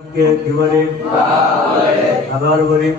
কে কি বলে আবার বলি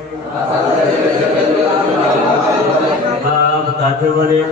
বাপ কাকে বলে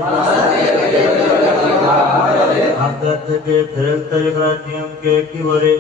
আত্মা থেকে ফেরত তৈরি করার নিয়মকে কি বলে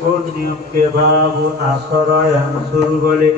কোন নিয়মকে বাবু আশ্রয় শুরু বলে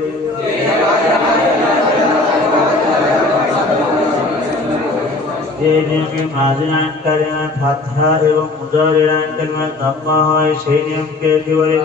যে নিয়মে মাঝির আইন কালিমায় ফাতহা এবং মুজাহিরের আইন কালিমায় দাম্মা হয় সেই নিয়মকে কি বলে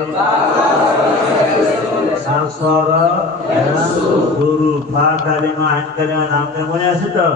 গুরু ফা কালিমা আইন কালিমা নামটা মনে আছে তো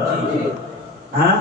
হ্যাঁ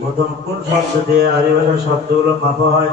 প্রথম কোন শব্দ দিয়ে আরবি ভাষার শব্দগুলো মাপা হয়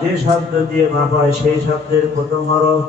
যে শব্দ দিয়ে মাপা হয় সেই শব্দের প্রথম হরফ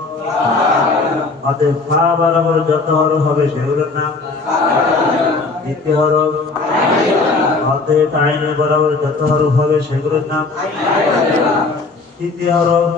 অতএব ফা বরাবর যত হরফ হবে সেগুলোর নাম দ্বিতীয় হরফ অতএব আইনের বরাবর যত হরফ হবে সেগুলোর নাম তৃতীয় হরফ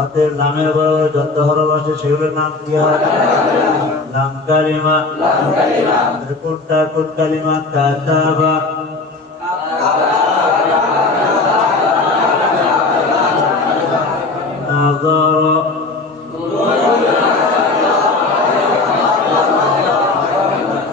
অতএব লামের বরাবর যত হরফ আছে সেগুলোর নাম কি হয় লাম কালিমা কোনটা কোন কালিমা কাতাবা নাযারা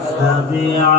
সামিআ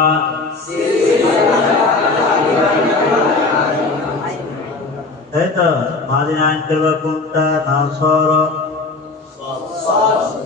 এই তো মাদিন আইন কালিমা কোনটা নাসারা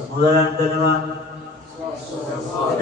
মুজাহির আইন কালিমা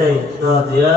এই সাদিয়া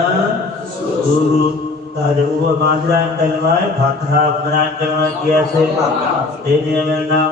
গুরু তাহলে উভয় মাদিন আইন কালিমায় ফাতহা মুজাহির আইন কালিমায় কি আছে এই নিয়মের নাম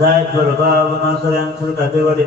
জায়েদ বল বাবু নাসর আনসার কাকে বলে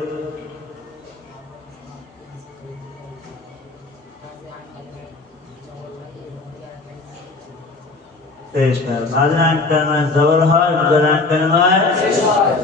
মাদিন আইন কালিমায় জবর হয় মুজাহির আইন কালিমায়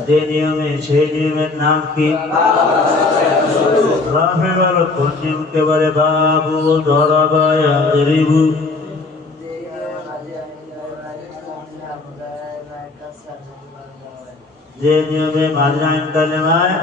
যে নিয়মে সেই নিয়মের নাম কি রাফে বল কোন নিয়মকে বলে বাবু দরাবা ইয়াদরিবু যে নিয়মে মাদিন আইন কালিমায়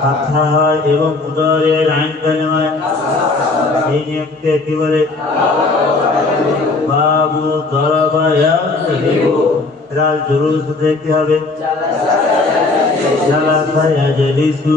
ফাতহা হয় এবং মুজাহিরের আইন কালিমায় এই নিয়মকে কি বলে বাবু দরাবা ইয়াদরিবু রাল জুরুস দেখতে হবে জালাসা ইয়াজলিসু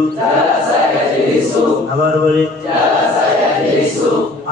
আবার বলি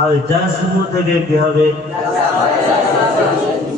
আল জাসমু থেকে কি হবে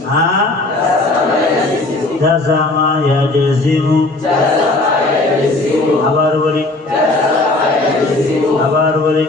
হ্যাঁ জাজামা ইয়াজজিমু আবার বলি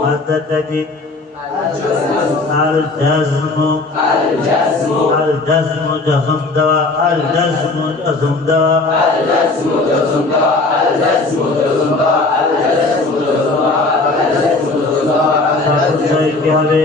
মাদ্দাটাকে আল জাজমু জজম দেওয়া আল জাজমু জজম দেওয়া কি হবে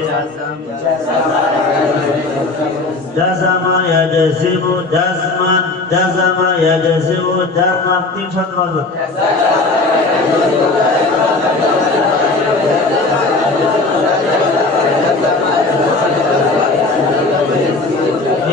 জাজামা ইয়াজজিমু জাজমান জাজামা ইয়াজজিমু জাজমান তিন শব্দ বলবো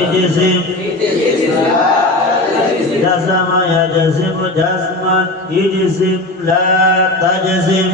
يجزم جزم يجزم جزما يجزم لا تجزم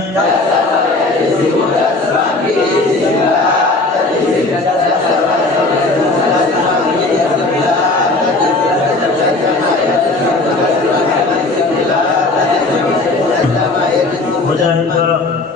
مجاهد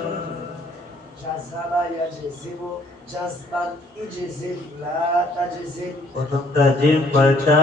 প্রথমটা জিম পরেরটা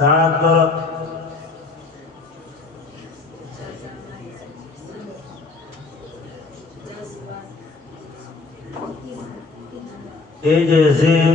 তার বল এই যে জিম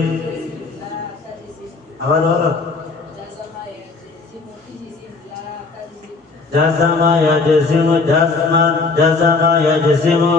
আবার বলো জাজামা ইয়াজজিমু জাজমান জাজামা ইয়াজজিমু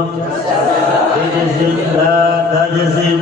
ইজজিম লা তাজজিম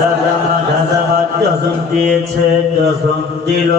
জাজামা জাজামা জজম দিয়েছে জজম দিল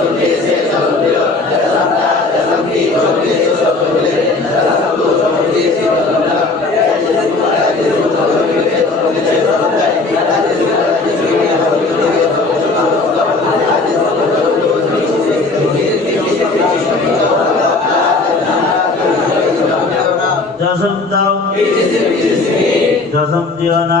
জসম দিও না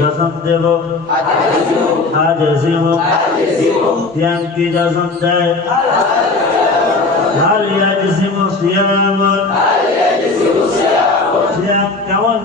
জসম দেব আজিমু সিয়াম কি জসম দেয় হাল ইয়াজিমু সিয়াম সিয়াম কেমন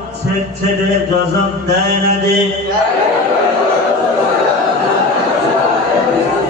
ছেড়ে জসম দেয় না যে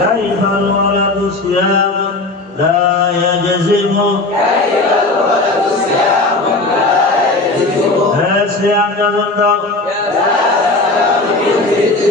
كيف الولد صيام لا يجزم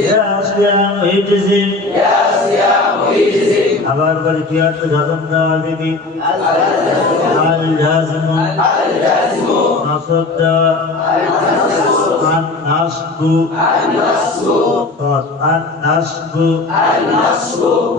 يا صيام جزم يا صيام يجزم আবার বলি কি অর্থ জজম দেওয়া দেখি আল জাজমু নাসব দেওয়া আন নাসবু আন নাসবু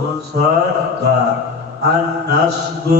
মুনসাবা আন নাসবু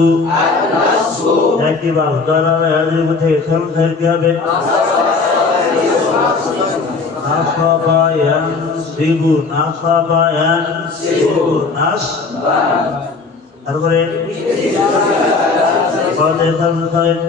একই বাবু দলালে হাজির মধ্যে সরল সাইড কি হবে নাসাবা ইয়ানসিবু নাসাবা ইয়ানসিবু নাসবা তারপরে পদে সরল সাইড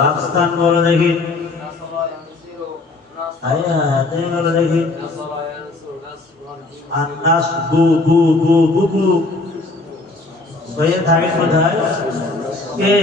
রাস্তান বলে দেখি বলে দেখি আন্নাস বু বু বু বু বু থাকে কোথায় কে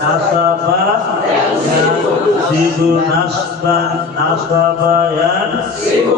নাসাবা ইয়ানসিবু নাসবান নাসাবা ইয়ানসিবু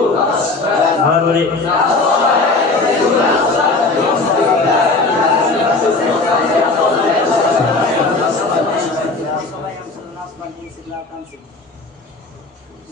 আর বলি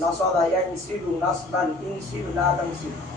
نصب ينصب نصبا انصب لا تنصب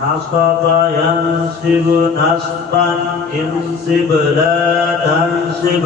نصب ينصب نصبا انصب لا تنصب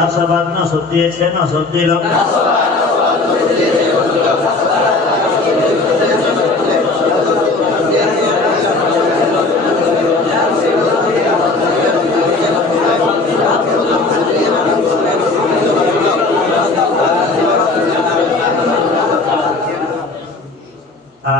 নাসবান নাসব দিয়েছে নাসব দিল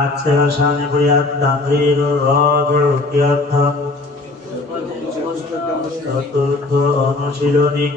আচ্ছা সামনে পড়ি তামরির রাবিউ কি অর্থ চতুর্থ অনুশীলনী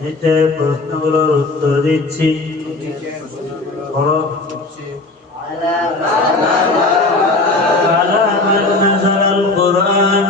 নিচে প্রশ্নগুলোর উত্তর দিচ্ছি পড়ো আলা মান নাযালাল কুরআন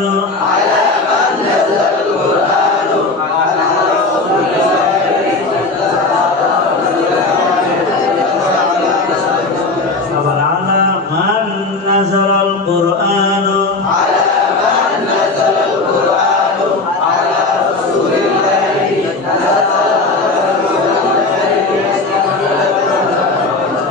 আবার আলা মান নাযালাল কুরআন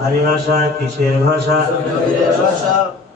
আরবি ভাষা কিসের ভাষা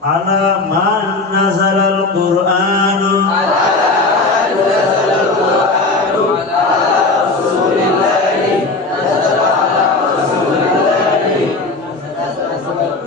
আলা মান নাযালাল কুরআন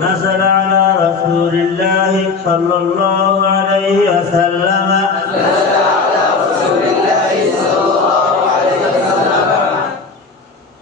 نزل على رسول الله صلى الله عليه وسلم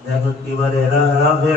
দেখো কি বলে রাফি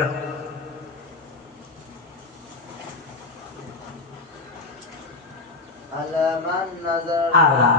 على من نظر على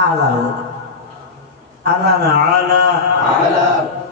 على على على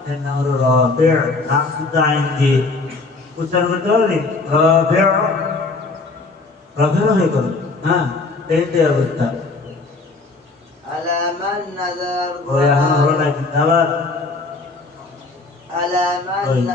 إنه رافع نقصد عندي উচ্চারণ করতে পারলি রাফিউ রাফিউ হয়ে গেল হ্যাঁ এই যে অবস্থা على من نظر ওই এখন হলো না আবার على من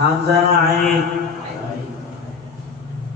হামজা না আইন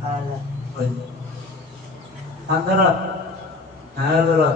على ওই হামজা না হ্যাঁ বলো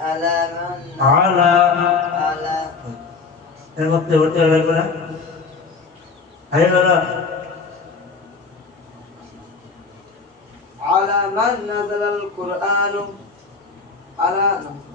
على من আলা على এর মধ্যে ভর্তি হবে না হ্যাঁ বলো على من نزل القرآن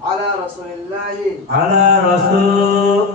على رسول الله আলা রাসূল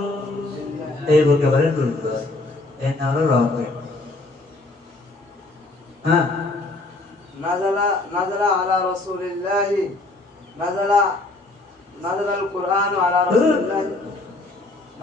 এই বলতে পারেন এর নাম হলো রফে। হ্যাঁ, نزل على رسول الله نزل القرآن على رسول الله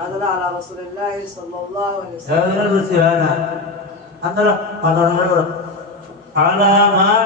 نزل على رسول الله صلى الله عليه وسلم على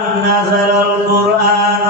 من نزل القرآن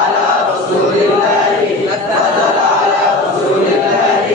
على رسول الله نزل على رسول الله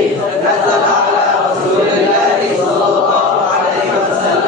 نزل على رسول الله صلى الله عليه وسلم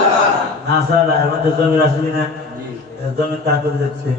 নাসালা এর মধ্যে জমির আসবি না, জমি কাকে দিচ্ছে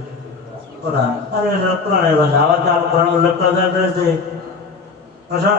কোরআন। আরে এটা কোরআনের ভাষা, আবার কি আল কোরআন উল্লেখ করা যায় পেরেছে ভাষা?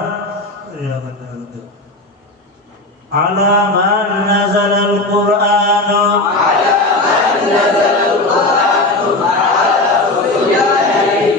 على من نزل القرآن على من نزل القرآن على رسول الله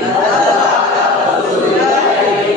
نزل على رسول الله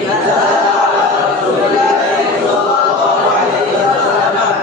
نزل على رسول الله صلى الله عليه وسلم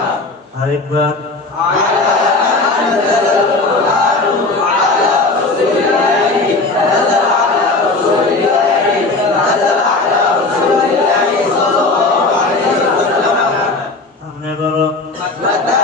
আরেকবার على من نزل القرآن على رسول الله نزل على رسول الله نزل على رسول الله صلى الله عليه وسلم সামনে বলো متى متى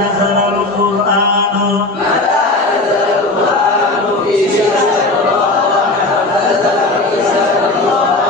نزل القرآن متى نزل القرآن في شهر رمضان نزل في شهر رمضان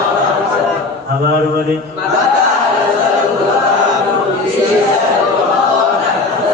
আবার বলি متى نزل القرآن في شهر رمضان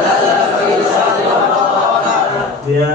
نزل في شهر رمضان يا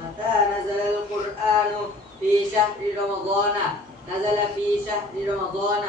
متى نزل القرآن في شهر رمضان نزل في شهر رمضان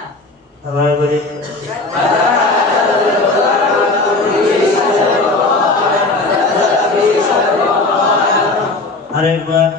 আবার বলি আরেকবার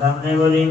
সামনে বলি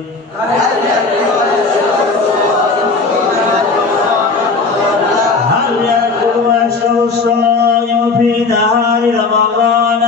هل يأكل ويشرب الصائم في نهار رمضان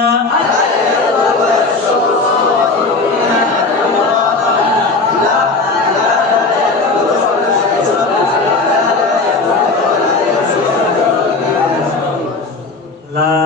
لا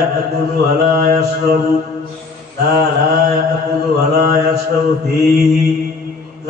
يأكل ولا يشرب لا يأكل ولا يشرب فيه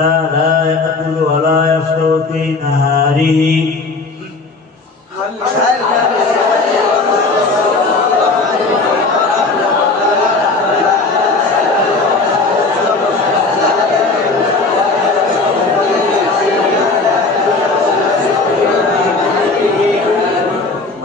لا يأكل ولا يشرب في نهاره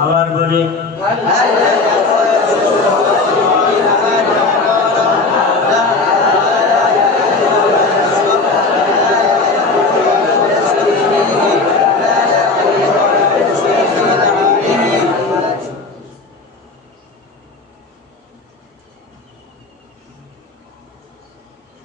আবার বলি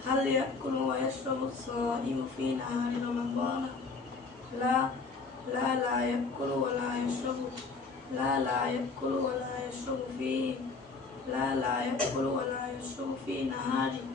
هل يأكل ويشرب الصائم في نهار رمضان؟ لا يأكل ولا يشرب لا يأكل ولا يشرب فيه لا يأكل ولا يشرب في نهاره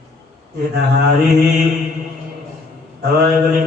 في نهاره আবার বলি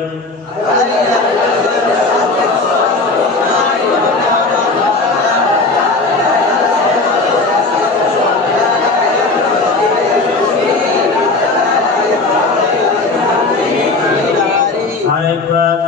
আরেকবার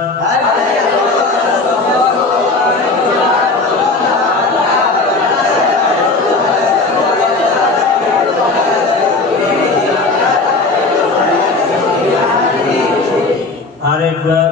আরেকবার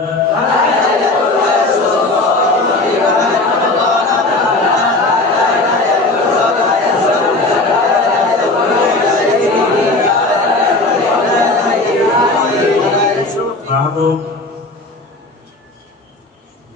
মাহবুব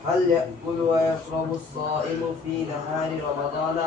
هل يأكل ويشرب الصائم في نهار رمضان؟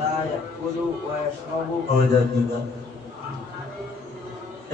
لا يأكل ويشرب অবদানিকা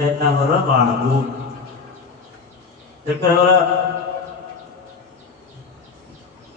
এর নাম হলো মাহবুব। দেখতে হলো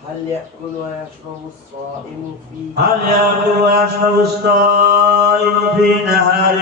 هل يأكل ويشرب الصائم في هل يأكل ويشرب الصائم في نهار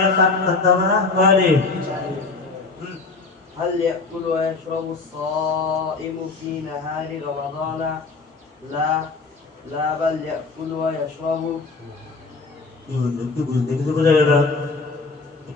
بالي هل يأكل ويشرب الصائم في نهار رمضان؟ لا بل يأكل ويشرب কি বুঝতে কিছু বোঝা গেল?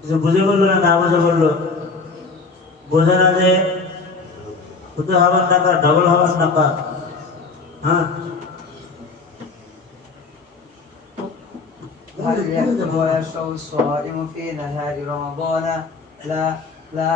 কিছু বুঝে বললো না বুঝে বললো? বোঝে না যে শুধু হবার টাকা ডবল হবার টাকা। হ্যাঁ هل يأكل ويشرب الصائم في نهار رمضان؟ لا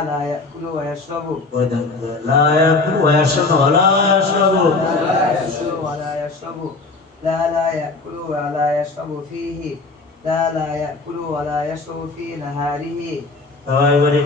لا يأكل ويشرب لا يأكل ويشرب ولا يشرب لا يأكل ولا يشرب لا يأكل ولا يشرب فيه لا يأكل ولا يشرب في نهاره সবাই বলি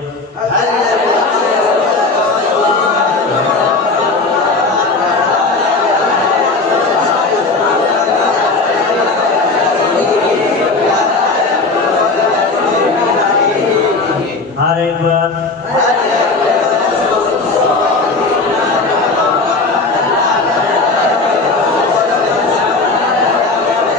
আরেকবার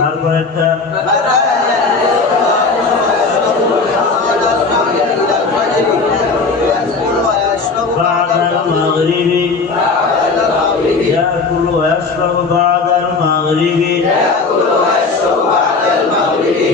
তারপরেরটা بعد المغرب يأكل ويشرب بعد المغرب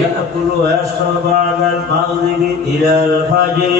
يأكل ويشرب بعد المغرب إلى الفجر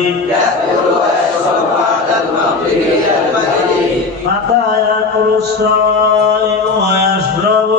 متى يأكل الصائم ويشرب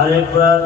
আরেকবার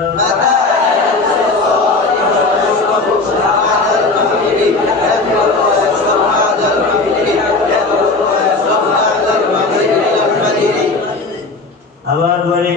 আবার বলি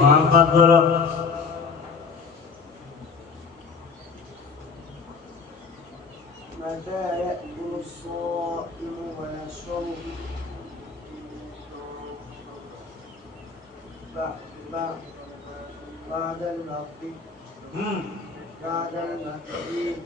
মোহাম্মদ বলো متى يأكل الصائم ويشرب بعد المغرب بعد المغرب بعد المغرب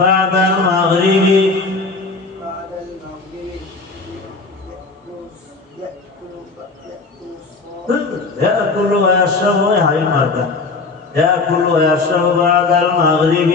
بعد المغرب يأكل الصائم يأكل ويشرب هاي المرة يأكل ويشرب بعد المغرب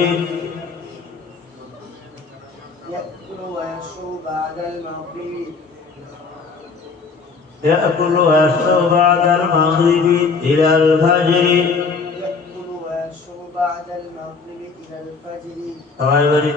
يأكل ويشرب بعد المغرب يأكل ويشرب بعد المغرب إلى الفجر يأكل ويشرب بعد المغرب إلى الفجر সবাই বলি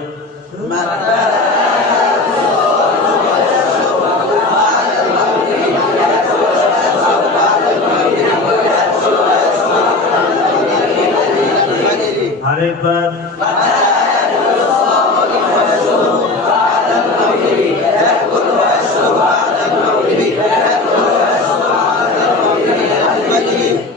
আরেকবার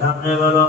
সামনে বলো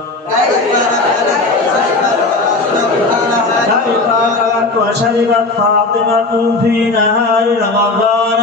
كيف أكلت وشربت فاطمة في نهار رمضان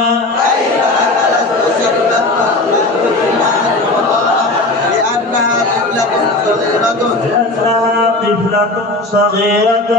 لأنها طفلة صغيرة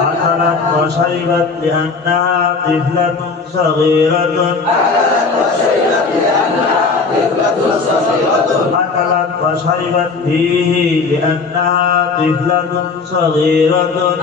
أكلت وشربت لأنها طفلة صغيرة أكلت وشربت فيه لأنها طفلة صغيرة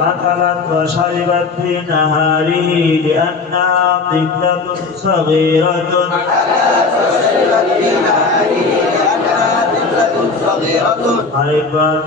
أكلت وشربت في نهاره لأنها طفلة صغيرة أيضا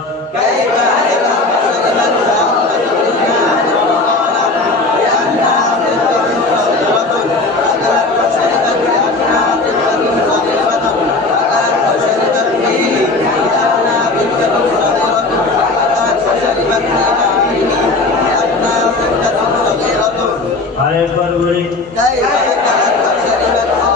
আরেকবার বলি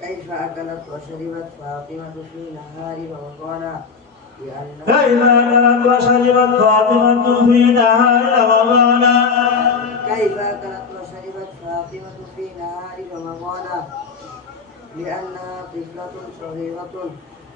كيف أكلت وشربت فاطمة في نهار رمضان لأنها كيف أكلت وشربت فاطمة في نهار رمضان كيف أكلت وشربت فاطمة في نهار رمضان لأنها طفلة صغيرة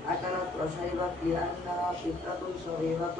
أكلت وشربت لأنها طفلة صغيرة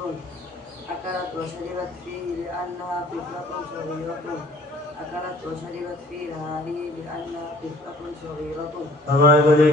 أكلت وشربت فيه لأنها طفلة صغيرة أكلت وشربت في نهاره لأنها طفلة صغيرة সবাই বলি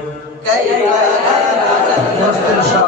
مستنشق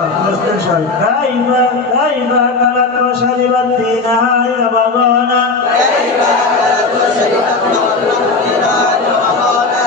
كيف أكلت وشربت في نهار رمضان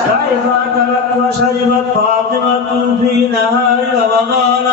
كيف أكلت وشربت فاطمة في نهار رمضان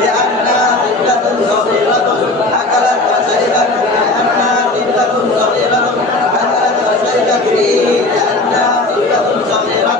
لأنها طفلة صغيرة أكلت وشربت لأنها طفلة صغيرة أكلت وشربت فيه لأنها طفلة صغيرة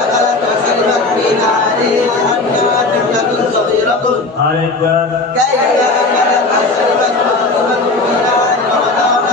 أكلت وشربت في نهاره لأنها طفلة صغيرة আরেকবার كيف أكلت وشربت فاطمة في نهار رمضان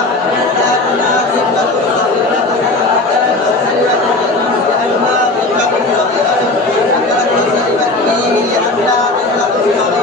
لأنها طفلة صغيرة أكلت وشربت لأنها طفلة صغيرة أكلت وشربت فيه لأنها طفلة صغيرة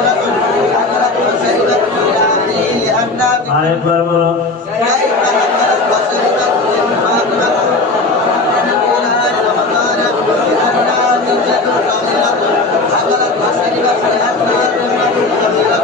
أكلت وشربت في نهاره لأنها আরেকবার বলো كيف أكلت وشربت فاطمة في نهار رمضان لأنها طفلة صغيرة أكلت وشربت لأنها طفلة صغيرة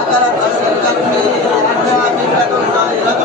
أكلت وشربت فيه لأنها طفلة صغيرة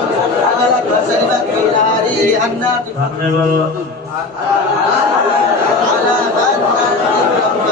أكلت وشربت في نهاره لأنها সামনে বলো على من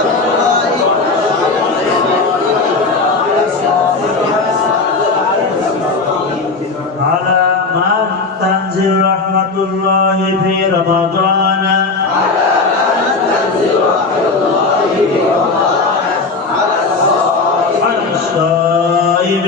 رحمة الله على من تنزل رحمة الله في رمضان على الصائم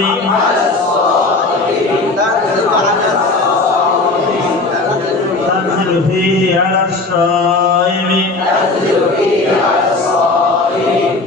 تنزل فيه على الصائم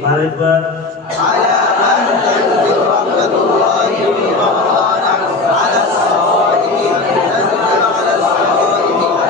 أكبر على من تنزل رحمة الله في رمضان على الصائم تنزل على الصائم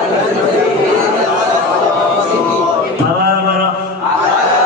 تنزل فيه على الصائم আবার বলো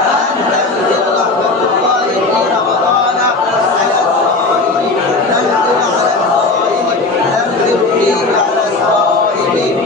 على من تنزل رحمة الله في رمضان على الصائم تنزل على الصائم تنزل فيه على الصائم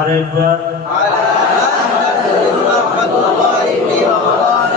আরেকবার على من تنزل رحمة الله في رمضان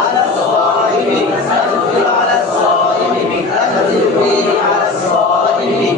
على الصائم تنزل على الصائم تنزل فيه على الصائم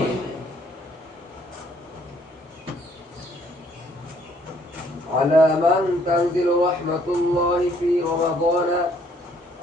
على من تنزل رحمة الله في رمضان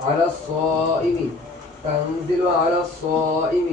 على الصائم تنزل على الصائم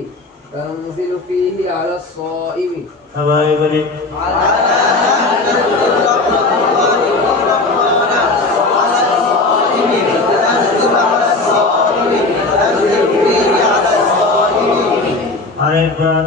تنزل فيه على الصائم সবাই বলি আরেকবার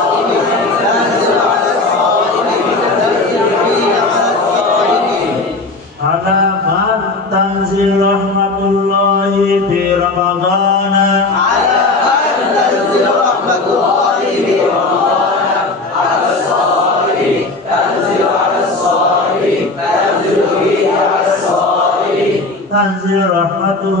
على من تنزل رحمة الله في رمضان على من تنزل رحمة الله في رمضان على الصائم تنزل على الصائم تنزل فيه على الصائم تنزل رحمته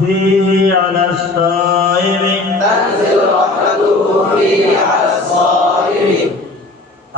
فيه على الصائم تنزل رحمته فيه على الصائم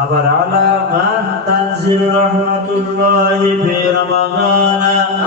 আবার على من تنزل رحمة الله في رمضان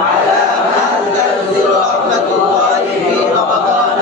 على من تنزل رحمة الله في رمضان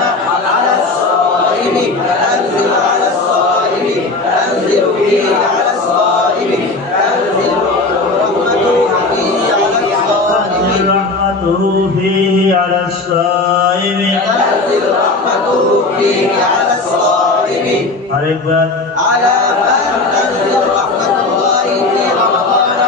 على الصائم تنزل على الصائم تنزل فيه على الصائم تنزل رحمته فيه على الصائم تنزل رحمته فيه على الصائم تنزل رحمته فيه على الصائم আরেকবার على من تنزل رحمة الله في رمضان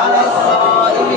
على الصائم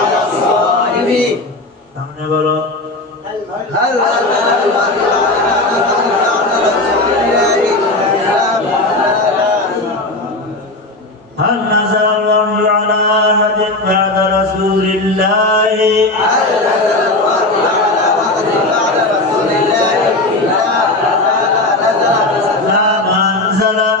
نزل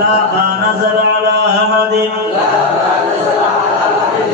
لا ما نزل على أحد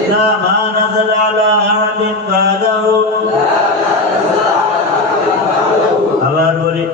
لا ما نزل على أحد بعده আবার বলি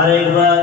আরেকবার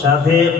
শাফিক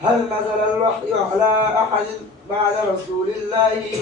هل نزل الوحي على أحد بعد رسول الله؟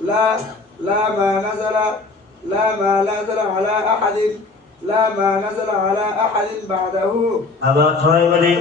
لا ما نزل على أحد لا ما نزل على أحد بعده আবার সবাই বলি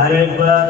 আরেকবার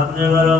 আপনি বলো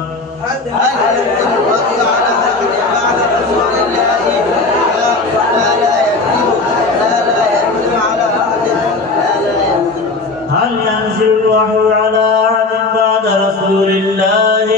هل ينزل الوحي على أحد بعد رسول الله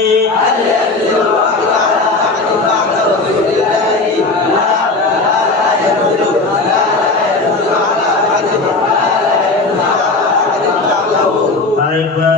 أيوة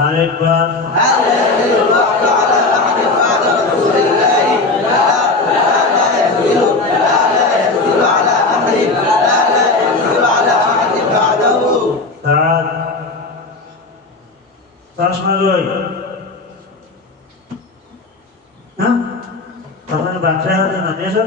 أيوة تعال চশমা কই হ্যাঁ আপনার বাচ্চা হাতে না নিয়ে এসো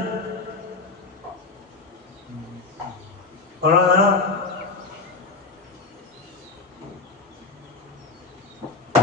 করো ধরো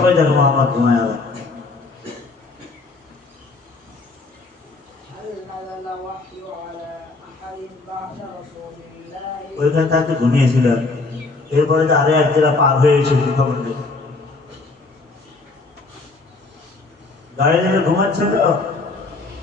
ওই দেখো মোহাম্মদ ঘুমায় আবার ওইখানে তাকে ঘুমিয়েছিল এরপরে যে আরে এক জেলা পার হয়ে এসেছে খবর নেই গাড়ি থেকে ঘুমাচ্ছে তো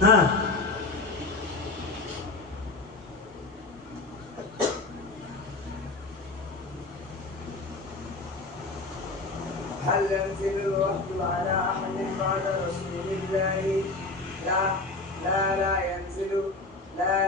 হ্যাঁ هل ينزل الوحي على أحد بعد رسول الله؟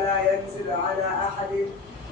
لا ينزل على أحد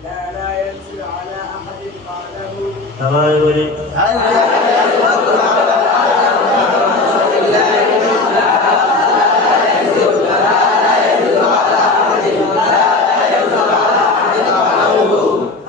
لا ينزل على أحد بعده সবাই বলি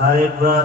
আরেকবার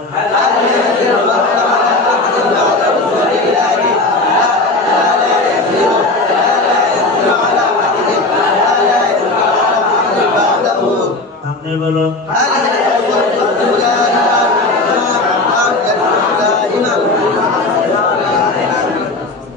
আপনি বলো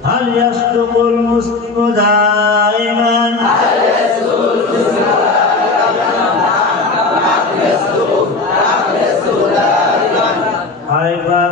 هل يصدق المسلم دائما أيضا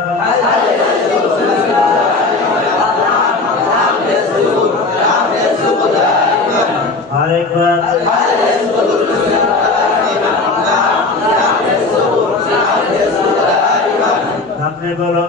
আপনি বলো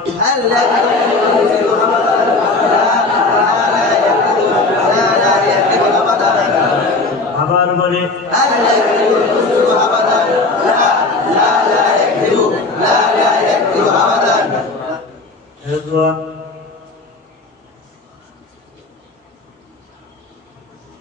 আবার বলি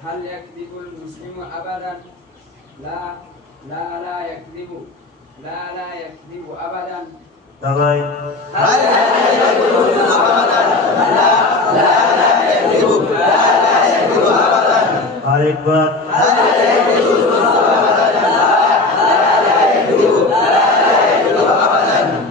هل يكذب المسلم أبدا؟ لا يكذب أبدا সবাই আরেকবার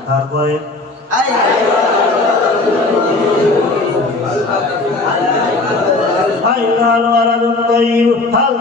তারপরে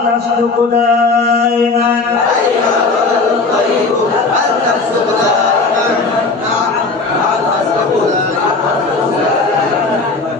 تصدق دائما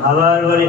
আবার বলি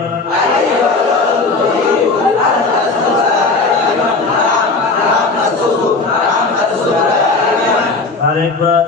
আরেকবার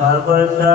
তারপরটা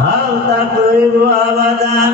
হাল তাকরিব আবাদান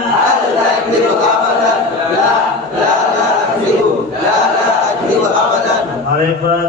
আরেকবার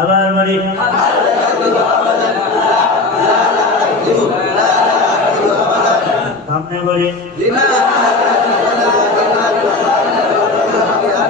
আবার বলি সামনে বলি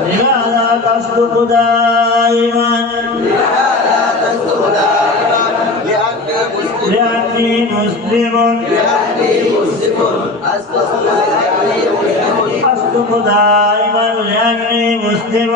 لماذا تصدق دائما لأني مسلم أصدق دائما لأني مسلم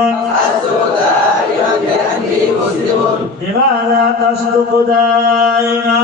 لماذا تصدق دائما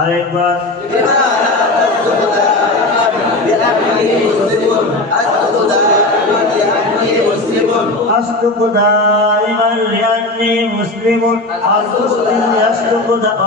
আরেকবার أصدق دائما لأني مسلم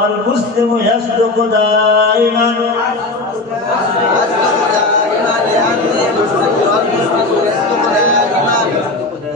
المسلم يصدق دائما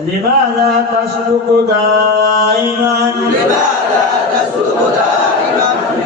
لماذا تصدق دائما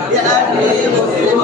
لأني مسلم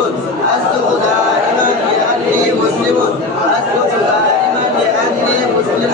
أصدق دائما لأني مسلم أصدق دائما لأني مسلم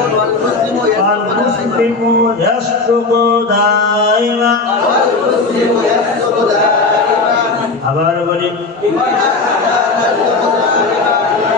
والمسلم يصدق دائما والمسلم يصدق دائما আবার বলি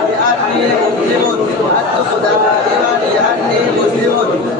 لأني مسلم أصدق دائما لأني مسلم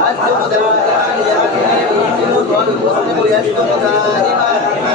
أصدق دائما لأني مسلم والمسلم يصدق دائما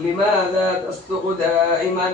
لماذا تصدق دائما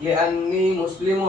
لأني مسلم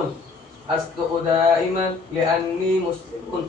أصدق دائما لأني مسلم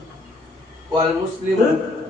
والمسلم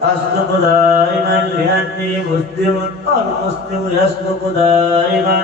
أصدق دائما لأني مسلم والمسلم يصدق دائما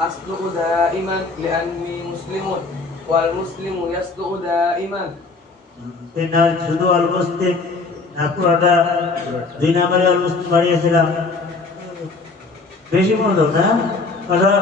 أصدق دائما لأني مسلم والمسلم يصدق دائما তিনার শুধু আল মুসলিম পুরোটা 2 নম্বরে আল মুসলিম বাড়িয়েছিলাম বেশি মনে দাও না কথা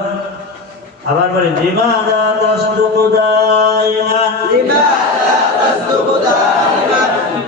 আবার বলি লিমাযা তাসদুকু দাইমা لماذا تصدق دائما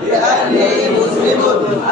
لأني مسلم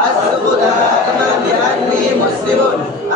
أصدق دائما لأني مسلم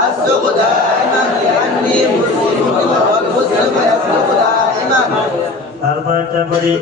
أصدق دائما لأني مسلم والمسلم يصدق دائما তারপরটা বলি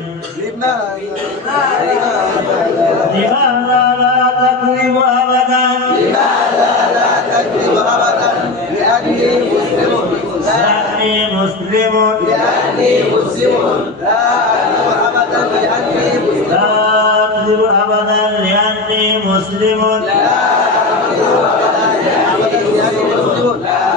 لماذا لا تكذب أبدا لماذا لا تكذب أبدا لأني مسلم لأني مسلم لأني مسلم لا أكذب أبدا لأني مسلم لا أكذب أبدا لأني مسلم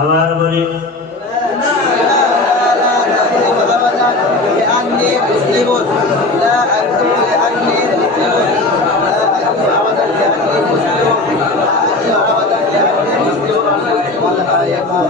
আবার বলি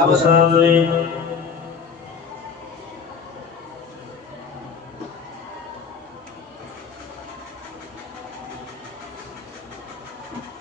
মুসাল্লি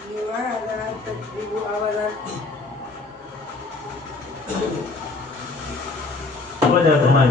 لماذا تكذب أبدا ওটা তোমার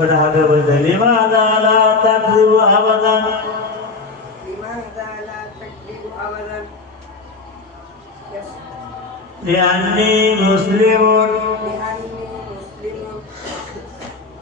ওটা আগে বলতে লিমাযা লা তাকযিবু আবাদান لماذا لا تكذب أبدا لأني مسلم لأني مسلم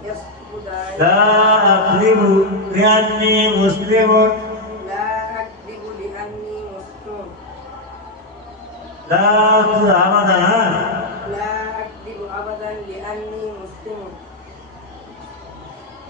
يصدق دائما لا أكذب لأني مسلم لا أكذب لأني مسلم لا أبدا لا أكذب أبدا لأني مسلم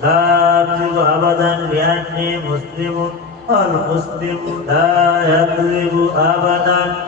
لا أكذب أبدا لأني مسلم المسلم لا يكذب أبدا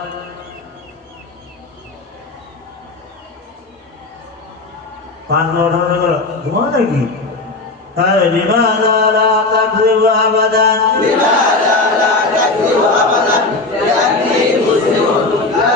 لماذا لا تكذب أبدا لماذا لا تكذب أبدا لأني مسلم لا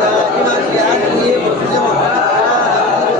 دائما لأني مسلم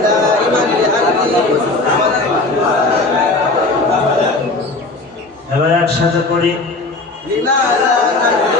دائما لأني مسلم এবার একসাথে পড়ি لماذا تكذب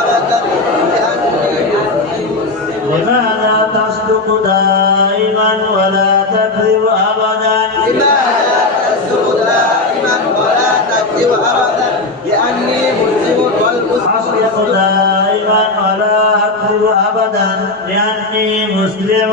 أبدا لأني مسلم لماذا تصدق دائما ولا تكذب أبدا لماذا تصدق دائما ولا تكذب أبدا لأني مسلم والمسلم أصدق دائما ولا أكذب أبدا لأني مسلم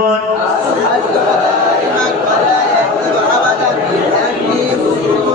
أصدق دائما ولا يكذب أبدا لأني مسلم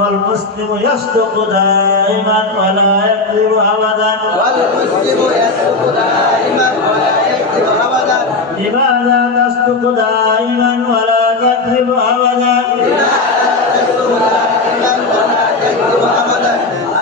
والمسلم يصدق دائما ولا يكذب أبدا والمسلم يصدق دائما ولا يكذب أبدا لماذا تصدق دائما ولا تكذب أبدا لماذا تصدق دائما ولا تكذب أبدا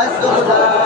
أصدق دائما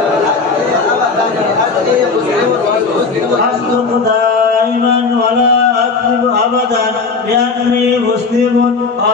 ولا أكذب أبدا لأني مسلم والمسلم أصدق دائما ولا أكذب أبدا لأني مسلم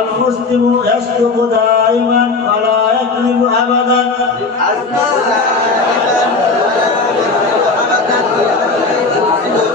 المسلم يصدق دائما ولا يكذب أبدا أصدق دائما ولا أكذب أبدا لأني مسلم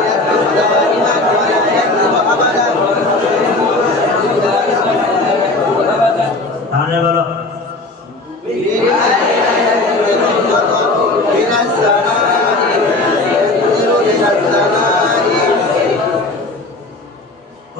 يكذب دائما ولا يكذب أبدا তাহলে বলো من أين ينزل المطر من السماء ينزل من السماء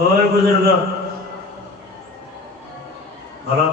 ওই বুজুর্গ বলো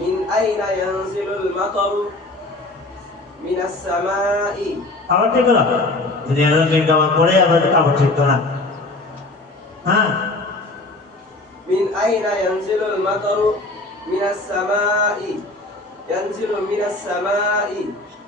من أين ينزل المطر من السماء আবার ঠিক করো যদি এরকম কাবা পড়ে আবার কাপড় ঠিক করো না হ্যাঁ من أين ينزل المطر من السماء ينزل من السماء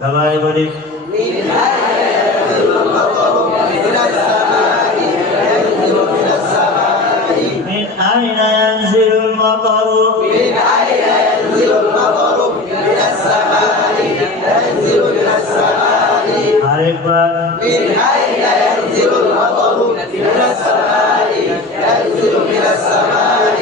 সবাই বলি من أين ينزل المطر من السماء ينزل من السماء من أين ينزل المطر من أين ينزل المطر من السماء ينزل من السماء আরেকবার من أين ينزل المطر من السماء ينزل من السماء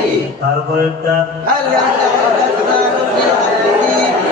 তারপর একটা هل ينزل الكسلان في حياته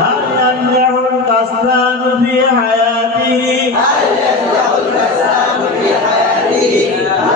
هل ينجح الكسلان في حياته هل ينجح الكسلان في حياته لا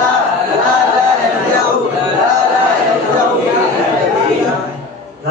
ينجح لا ينجح في حياته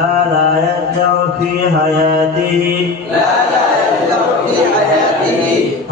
لا ينجح في حياته لا ينجح في حياته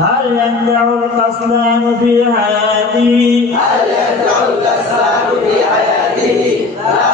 هل ينجح الكسلان في حياته هل ينجح الكسلان في حياته لا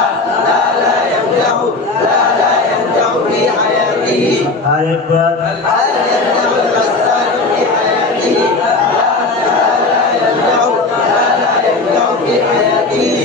ينجح لا ينجح في حياته আরেকবার هل ينجح الكسلان في حياته لا ينجح في حياته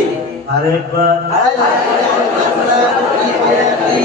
আরেকবার هل ينجح الكسلان في حياته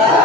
لا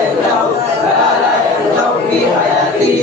ينجح في حياته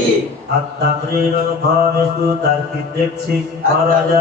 التمرين الخامس تركيب দেখছি خرج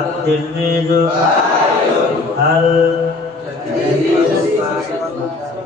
التلميذ هل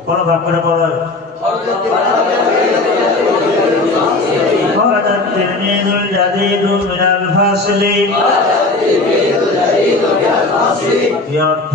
কোন বাক্যটা পড়ো خرج التلميذ الجديد من الفصل কি অর্থ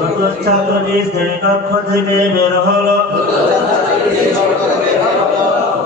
নতুন ছাত্রটি শ্রেণীকক্ষ থেকে বের হলো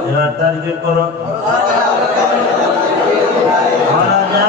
এবার তারিখে করো খরাজা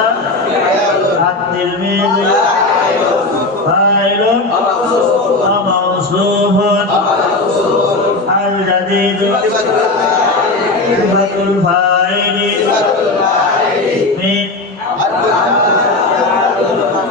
التلميذ فاعل وموصوف الجديد صفة الفاعل من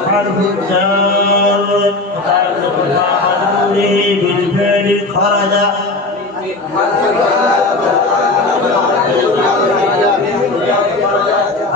حرف الجار متعلق بمعموله بالفعل خرج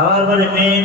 আবার বলে মিন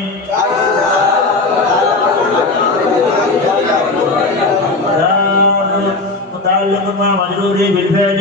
منهما مجرور بالفعل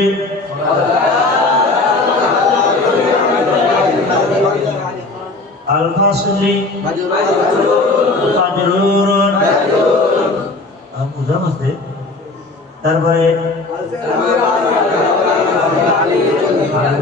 الفصل مجرور বুঝা মাসে তারপরে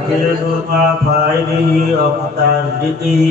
الفعل مع فاعله أو متعلقه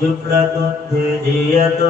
جملة فعلية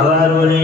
আবার বলি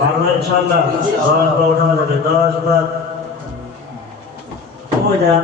পারবো ইনশাআল্লাহ 10 বার উঠানো যাবে 10 বার ও জান